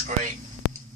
was great.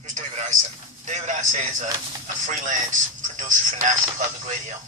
Who's David Isay? David Isay is a freelance producer for National Public Radio.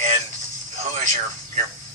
And who is your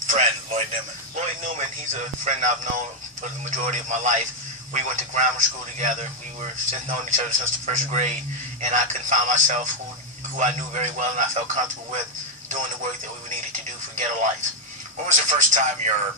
friend, Lloyd Newman? Lloyd Newman, he's a friend I've known for the majority of my life. We went to grammar school together. We were known each other since the first grade, and I couldn't find myself who I knew very well and I felt comfortable with doing the work that we needed to do for Ghetto Life. When was the first time your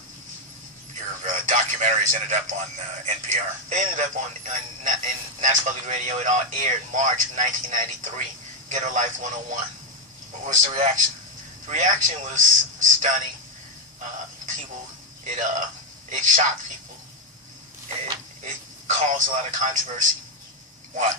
documentaries ended up on NPR? They ended up in National Public Radio. It all aired March of 1993, Ghetto Life 101. What was the reaction? The reaction was stunning. It shocked people. It caused a lot of controversy. Why?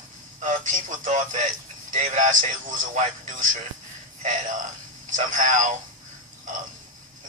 People thought that David Isay, who was a white producer, had somehow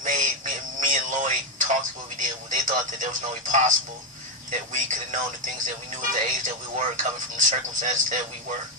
made me and Lloyd talk to what we did. They thought that there was no way possible that we could have known the things that we knew at the age that we were, coming from the circumstances that we were.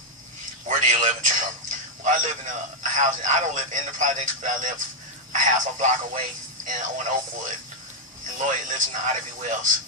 Where do you live in Chicago? Well, I live in a housing. I don't live in the projects, but I live a half a block away on Oakwood. And Lloyd lives in the Ivy Wells.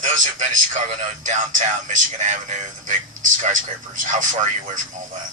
Those who've been to Chicago know downtown Michigan Avenue, the big skyscrapers. How far are you away from all that?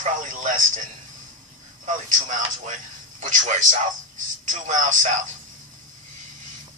Probably 2 miles away. Which way, south? 2 miles south.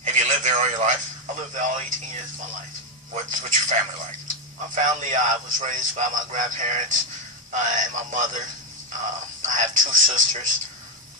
Have you lived there all your life? I lived there all 18 years of my life. What's your family like? My family, I was raised by my grandparents and my mother. I have 2 sisters.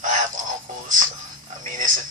I have my uncles. I mean, it's a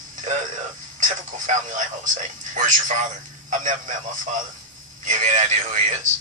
typical family life, I would say. Where's your father? I've never met my father. Do you have any idea who he is?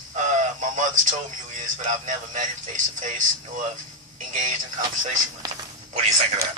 My mother's told me who he is, but I've never met him face to face, nor engaged in conversation with him. What do you think of that?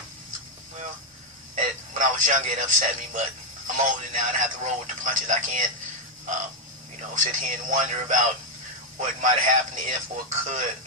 Well, when I was younger, it upset me, but I'm older now and I have to roll with the punches. I can't, sit here and wonder about what might have happened if or could.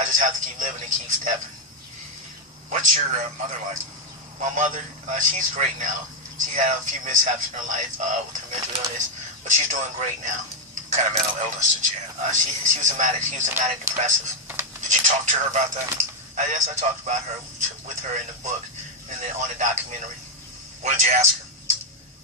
I just have to keep living and keep stepping. What's your mother like? My mother, she's great now. She had a few mishaps in her life with her mental illness, but she's doing great now. What kind of mental illness did she have? She was a manic depressive. Did you talk to her about that? Yes, I talked about her with her in the book and then on the documentary. What did you ask her?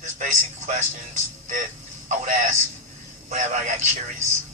Just basic questions that I would ask whenever I got curious.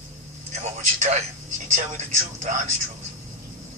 And what would she tell you? She'd tell me the truth, the honest truth.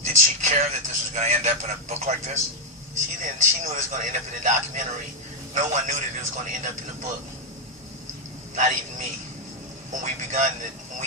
Did she care that this was going to end up in a book like this? She didn't. She knew it was going to end up in a documentary. No one knew that it was going to end up in a book. Not even me. When we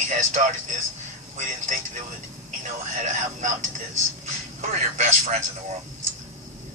had started this, we didn't think that it would, have amount to this. Who are your best friends in the world?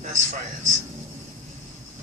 Best friends.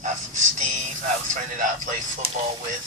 I have Steve. I have a friend that I play football with.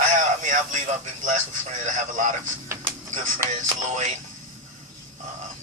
I believe I've been blessed with friends. I have a lot of good friends. Lloyd.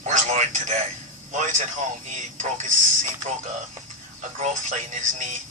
Where's Lloyd today? Lloyd's at home. He broke a growth plate in his knee,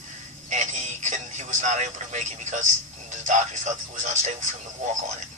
and he was not able to make it because the doctor felt it was unstable for him to walk on it.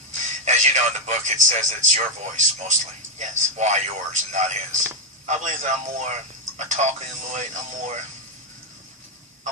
As you know in the book, it says that it's your voice mostly. Yes. Why yours and not his? I believe that I'm more a talker than Lloyd. I'm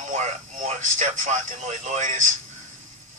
more step front than Lloyd. Lloyd is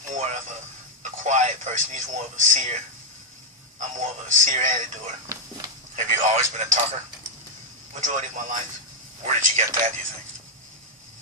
more of a quiet person. He's more of a seer. I'm more of a seer and a doer. Have you always been a talker? Majority of my life. Where did you get that, do you think?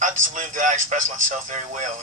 I just believe that I express myself very well,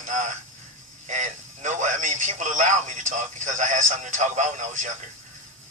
people allowed me to talk because I had something to talk about when I was younger.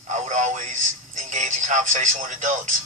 I would always engage in conversation with adults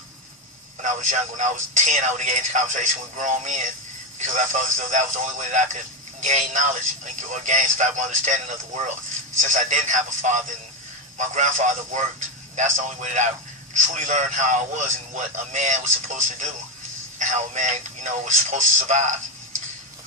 when I was younger. When I was 10, I would engage in conversation with grown men because I felt as though that was the only way that I could gain knowledge or gain some type of understanding of the world. Since I didn't have a father and my grandfather worked, that's the only way that I truly learned how I was and what a man was supposed to do and how a man, was supposed to survive.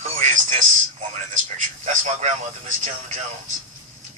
Who is this woman in this picture? That's my grandmother, Miss June Jones.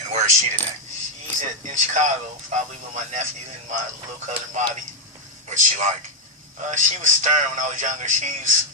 And where is she today? She's in Chicago, probably with my nephew and my little cousin Bobby. What's she like? She was stern when I was younger. She's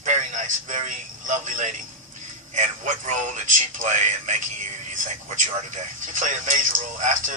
very nice, very lovely lady. And what role did she play in making you think what you are today? She played a major role. After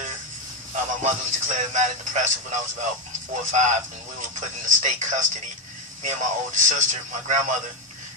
my mother was declared manic depressive when I was about 4 or 5, and we were put in the state custody, me and my older sister, my grandmother,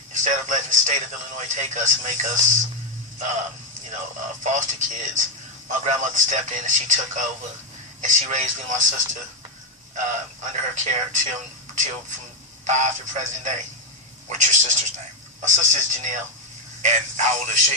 instead of letting the state of Illinois take us and make us, foster kids, my grandmother stepped in and she took over and she raised me and my sister under her care till from 5 to present day. What's your sister's name? My sister's Janelle. And how old is she?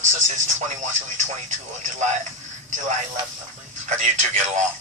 My sister is 21. She'll be 22 on July July 11th, I believe. How do you two get along?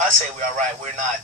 I'd say we're all right. We're not,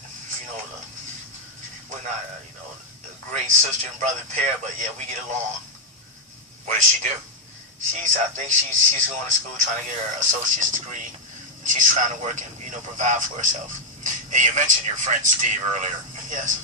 a great sister and brother pair, but yeah, we get along. What does she do? I think she's going to school trying to get her associate's degree. She's trying to work and, provide for herself. Hey, you mentioned your friend Steve earlier. Yes.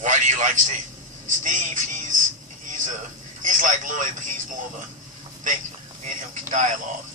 Why do you like Steve? Steve, he's like Lloyd, but he's more of a thinker. Me and him can dialogue.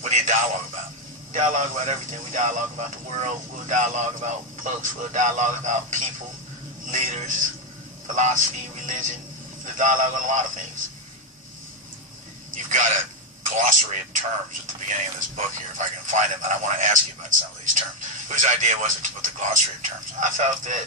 What do you dialogue about? Dialogue about everything. We dialogue about the world. We'll dialogue about books. We'll dialogue about people, leaders, philosophy, religion. We'll dialogue on a lot of things. You've got a glossary of terms at the beginning of this book here, if I can find them, and I want to ask you about some of these terms. Whose idea was it to put the glossary of terms on? I felt that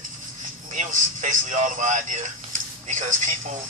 it was basically all of our idea, because people,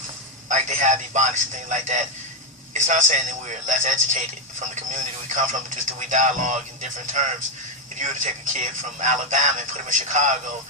like, they have Ebonics and things like that. It's not saying that we're less educated from the community we come from, just that we dialogue in different terms. If you were to take a kid from Alabama and put him in Chicago,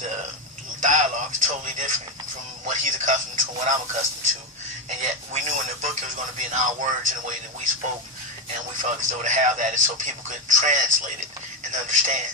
the dialogue is totally different from what he's accustomed to and what I'm accustomed to. And yet we knew in the book it was going to be in our words in the way that we spoke, and we felt as though to have that is so people could translate it and understand.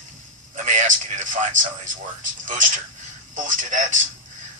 Let me ask you to define some of these words. Booster. Booster, that's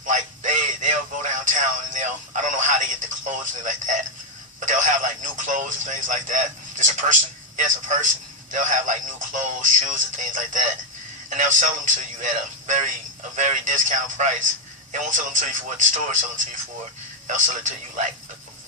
like they'll go downtown and I don't know how they get the clothes and things like that, but they'll have like new clothes and things like that. Is a person? Yes, a person. They'll have like new clothes, shoes, and things like that, and they'll sell them to you at a very discount price. They won't sell them to you for what the store sell them to you for. They'll sell it to you like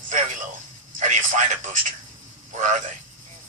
very low. How do you find a booster? Where are they?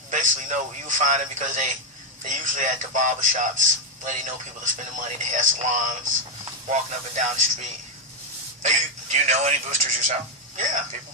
Basically, no, you find them because they're usually at the barber shops where they know people are spending money. They have salons, walking up and down the street. Hey, do you know any boosters yourself? Yeah. People?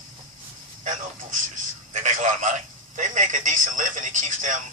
I know boosters. They make a lot of money? They make a decent living. It keeps them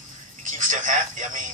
happy. I mean,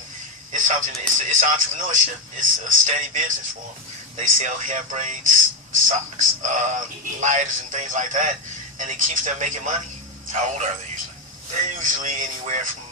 it's entrepreneurship. It's a steady business for them. They sell hair braids, socks, lighters, and things like that, and it keeps them making money. How old are they usually? They're usually anywhere from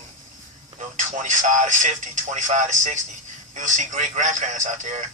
25 to 50, 25 to 60. You'll see great-grandparents out there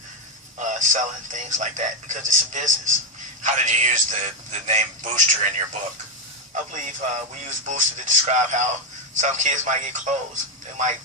selling things like that because it's a business. How did you use the name Booster in your book? I believe we use Booster to describe how some kids might get clothes. They might,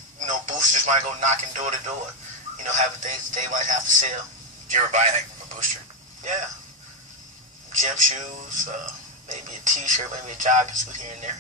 boosters might go knocking door to door, having things they might have to sell. Do you ever buy anything from a booster? Yeah. Gym shoes, maybe a t-shirt, maybe a jogging suit here and there.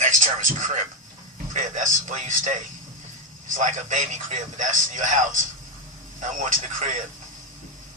Next term is crib. Crib, that's where you stay. It's like a baby crib, but that's your house. I'm going to the crib.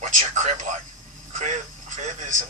What's your crib like? Crib is,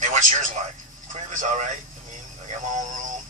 Hey, what's yours like? Crib is all right. I got my own room.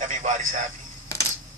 Everybody's happy.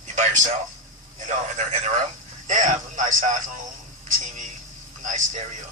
You by yourself? In the room? Yeah, I have a nice size room, TV, nice stereo.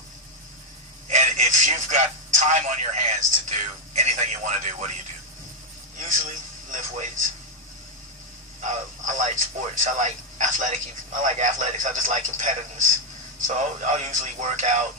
And if you've got time on your hands to do anything you want to do, what do you do? Usually lift weights. I like sports. I like athletics. I just like competitiveness. So I'll usually work out,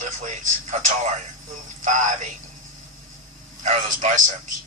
lift weights. How tall are you? 5'8". How are those biceps?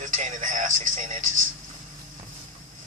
15 and a half, 16 inches.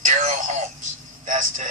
Darrell Holmes. That's the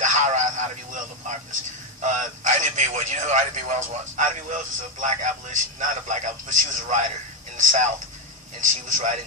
high-rise Ida B. Wells apartments. Ida B. Wells. You know who Ida B. Wells was? Ida B. Wells was a black abolition, not a black abolition, but she was a writer in the South, and she was writing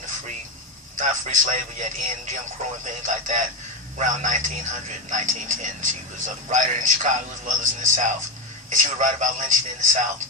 not free slavery yet, in Jim Crow and things like that, around 1900, 1910. She was a writer in Chicago as well as in the South, and she would write about lynching in the South.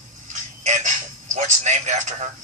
And what's named after her?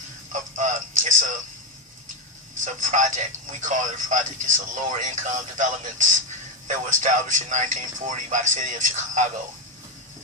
It's a project. We call it a project. It's a lower income developments that were established in 1940 by the city of Chicago,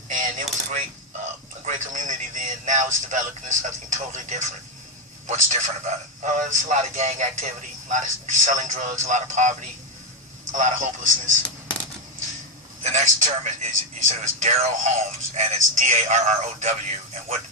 and it was a great community then. Now it's developed into something totally different. What's different about it? It's a lot of gang activity, a lot of selling drugs, a lot of poverty, a lot of hopelessness. The next term is you said it was Darrell Holmes, and it's D-A-R-R-O-W. And what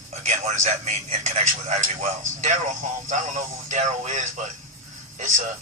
does that mean in connection with Ida B. Wells? Darrell Holmes. I don't know who Darrell is, but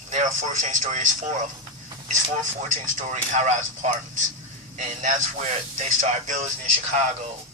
there are 14 stories. It's 4 of them. It's 4 14-story high-rise apartments, and that's where they started building in Chicago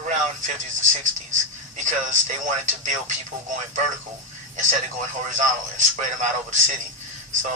around 50s and 60s because they wanted to build people going vertical instead of going horizontal and spread them out over the city. So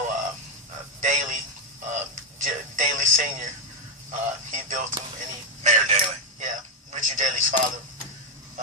Daley Sr., he built them, and Mayor Daley. Yeah, Richard Daley's father,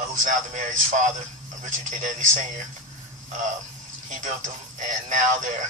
who's now the mayor's father, Richard J. Daley Sr., He built them, and now they're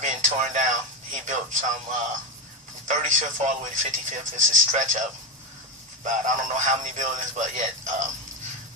being torn down. He built some from 35th all the way to 55th. It's a stretch of about, I don't know how many buildings, but yet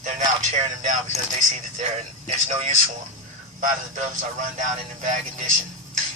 they're now tearing them down because they see that there's no use for them. A lot of the buildings are run down and in bad condition.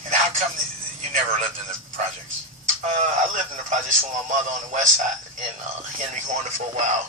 And how come you never lived in the projects? I lived in the projects with my mother on the west side in Henry Corner for a while.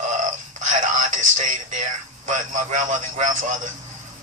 I had an aunt that stayed there, but my grandmother and grandfather,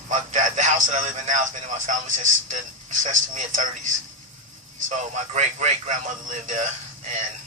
the house that I live in now has been in my family since the mid-30s. So my great-great-grandmother lived there, and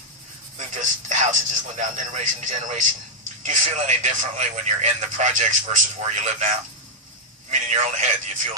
the house just went down generation to generation. Do you feel any differently when you're in the projects versus where you live now? I mean, in your own head, do you feel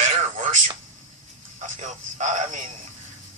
better or worse? I mean,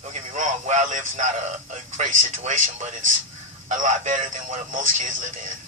don't get me wrong, where I live is not a great situation, but it's a lot better than what most kids live in.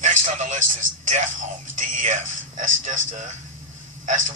Next on the list is deaf homes, DEF. That's the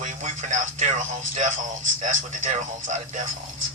way we pronounce Darrell homes, deaf homes. That's what the Darrell homes are, the deaf homes.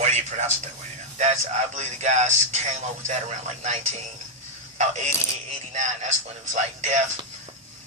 Why do you pronounce it that way, you know? I believe the guys came up with that around like about 88, 89. That's when it was like deaf,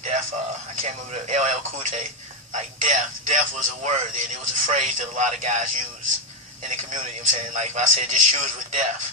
I can't remember the LL Cool J. Like deaf was a word, and it was a phrase that a lot of guys use in the community. I'm saying, like, if I said just shoes with deaf,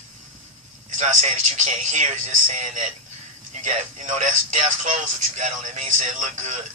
it's not saying that you can't hear, it's just saying that you got, that's deaf clothes what you got on. It means that it look good.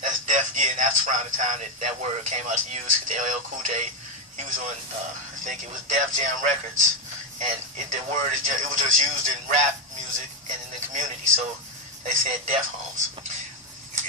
That's deaf gear, and that's around the time that word came out to use, because LL Cool J, he was on, I think it was Def Jam Records, and the word it was just used in rap music and in the community, so they said deaf homes.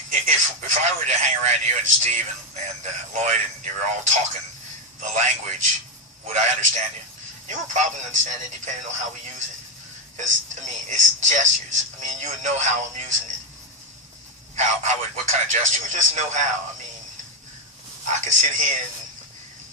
If I were to hang around you and Steve and Lloyd and you were all talking the language, would I understand you? You would probably understand it depending on how we use it. Because, I mean, it's gestures. I mean, you would know how I'm using it. What kind of gestures? You would just know how. I mean, I could sit here and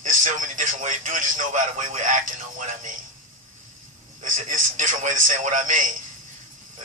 there's so many different ways to do it. Just know by the way we're acting on what I mean. It's a different way to say what I mean.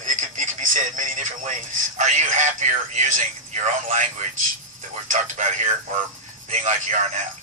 It could be said many different ways. Are you happier using your own language that we've talked about here, or being like you are now?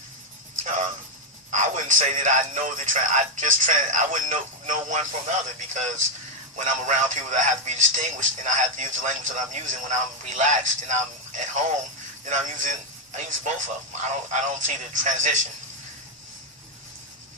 I wouldn't say that I know I wouldn't know one from the other, because when I'm around people that have to be distinguished, and I have to use the language that I'm using when I'm relaxed and I'm at home, then I use both of them. I don't see the transition.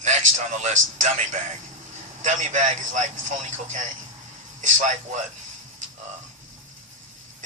Next on the list, dummy bag. Dummy bag is like phony cocaine. It's like what?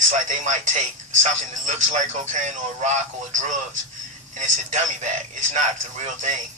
It's like they might take something that looks like cocaine or a rock or drugs, and it's a dummy bag. It's not the real thing.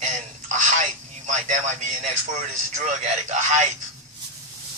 And a hype, that might be the next word, is a drug addict. A hype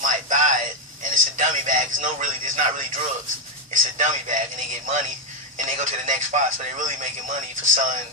might buy it, and it's a dummy bag. It's not really drugs. It's a dummy bag, and they get money, and they go to the next spot. So they're really making money for selling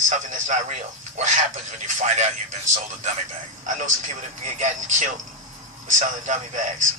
something that's not real. What happens when you find out you've been sold a dummy bag? I know some people that have gotten killed for selling dummy bags.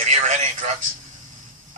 Have you ever had any drugs?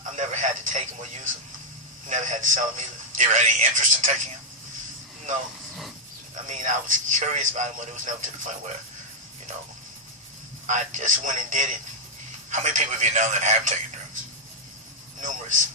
I've never had to take them or use them. Never had to sell them either. You ever had any interest in taking them? No. I mean, I was curious about them, but it was never to the point where, I just went and did it. How many people have you known that have taken drugs? Numerous.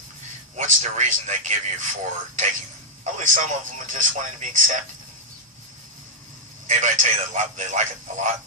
What's the reason they give you for taking them? I believe some of them are just wanting to be accepted. Anybody tell you that they like it a lot?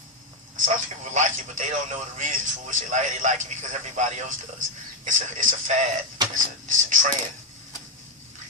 Some people like it, but they don't know the reasons for which they like it. They like it because everybody else does. It's a fad. It's a trend.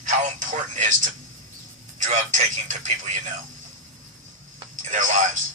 How important is drug taking to people you know in their lives?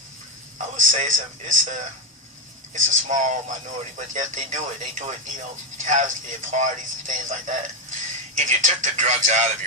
I would say it's a small minority, but yes, they do it. They do it, casually at parties and things like that. If you took the drugs out of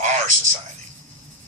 our society,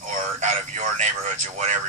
or out of your neighborhoods, or whatever,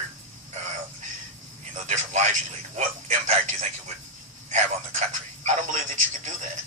different lives you lead, what impact do you think it would have on the country? I don't believe that you could do that.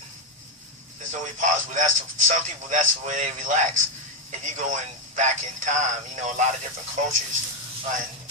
There's no way possible. Some people, that's the way they relax. If you go back in time, a lot of different cultures,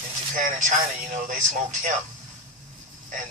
in Japan and China, they smoked hemp and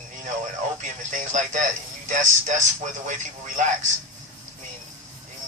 opium and things like that. And that's where the way people relax. I mean,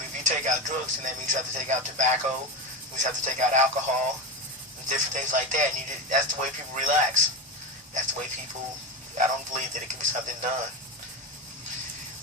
if you take out drugs, then that means you have to take out tobacco, you have to take out alcohol, and different things like that. And that's the way people relax. That's the way I don't believe that it can be something done.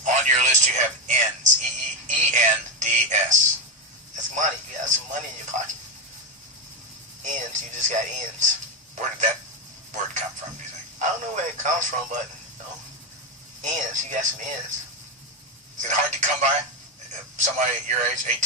On your list you have ENDS, E-E-N-D-S. That's money. You got some money in your pocket. Ends, you just got ends. Where did that word come from, do you think? I don't know where it comes from, but, ends, you got some ends. Is it hard to come by?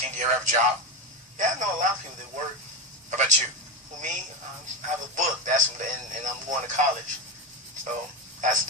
18? Do you ever have a job? Yeah, I know a lot of people that work. How about you? For me, I have a book. And I'm going to college. So that's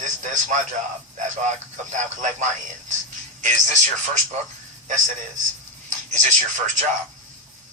my job. That's why I sometimes collect my ends. Is this your first book? Yes, it is. Is this your first job?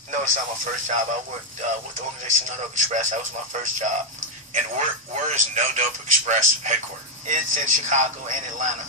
No, it's not my first job. I worked with the organization No Dope Express. That was my first job. And where is No Dope Express headquartered? It's in Chicago and Atlanta.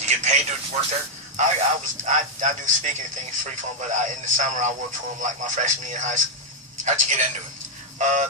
You get paid to work there? I do speaking things free for them, but in the summer I worked for them like my freshman year in high school. How'd you get into it?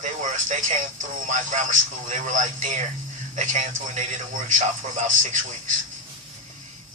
They came through my grammar school. They were like DARE. They came through and they did a workshop for about 6 weeks.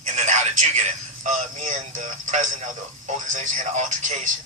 And then how did you get in it? Me and the president of the organization had an altercation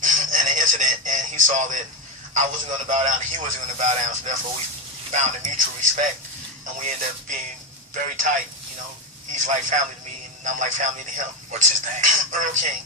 and an incident, and he saw that I wasn't going to bow down, he wasn't going to bow down, so therefore we found a mutual respect, and we ended up being very tight. You know, he's like family to me, and I'm like family to him. What's his name? Earl King.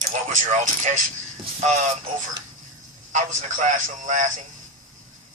And what was your altercation? Over? I was in the classroom laughing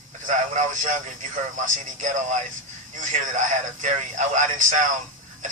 because when I was younger, if you heard my CD Ghetto Life, you would hear that I had a very, I didn't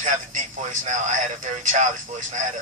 have the deep voice now. I had a very childish voice, and I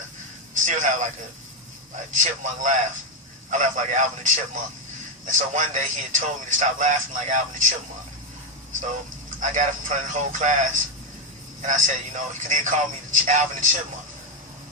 still have like a chipmunk laugh. I laughed like Alvin the Chipmunk. And so one day he had told me to stop laughing like Alvin the Chipmunk. So I got up in front of the whole class, and I said, you know, because he had called me Alvin the Chipmunk.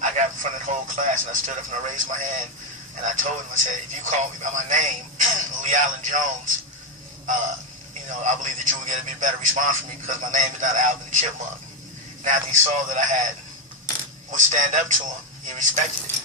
I got up in front of the whole class, and I stood up and I raised my hand, and I told him, I said, if you call me by my name, Lee Allen Jones, you know, I believe that you would get a bit better response from me because my name is not Alvin the Chipmunk. And after he saw that I would stand up to him, he respected it.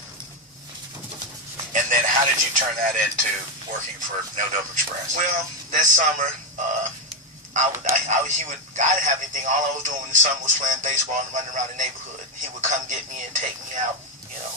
And then how did you turn that into working for No Dope Express? Well, that summer, I didn't have anything. All I was doing in the summer was playing baseball and running around the neighborhood. He would come get me and take me out, you know,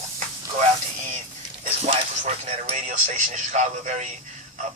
go out to eat. His wife was working at a radio station in Chicago, a very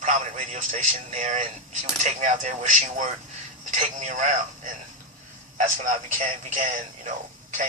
prominent radio station there, and he would take me out there where she worked and take me around. And that's when I became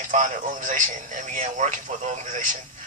fond of the organization and began working for the organization.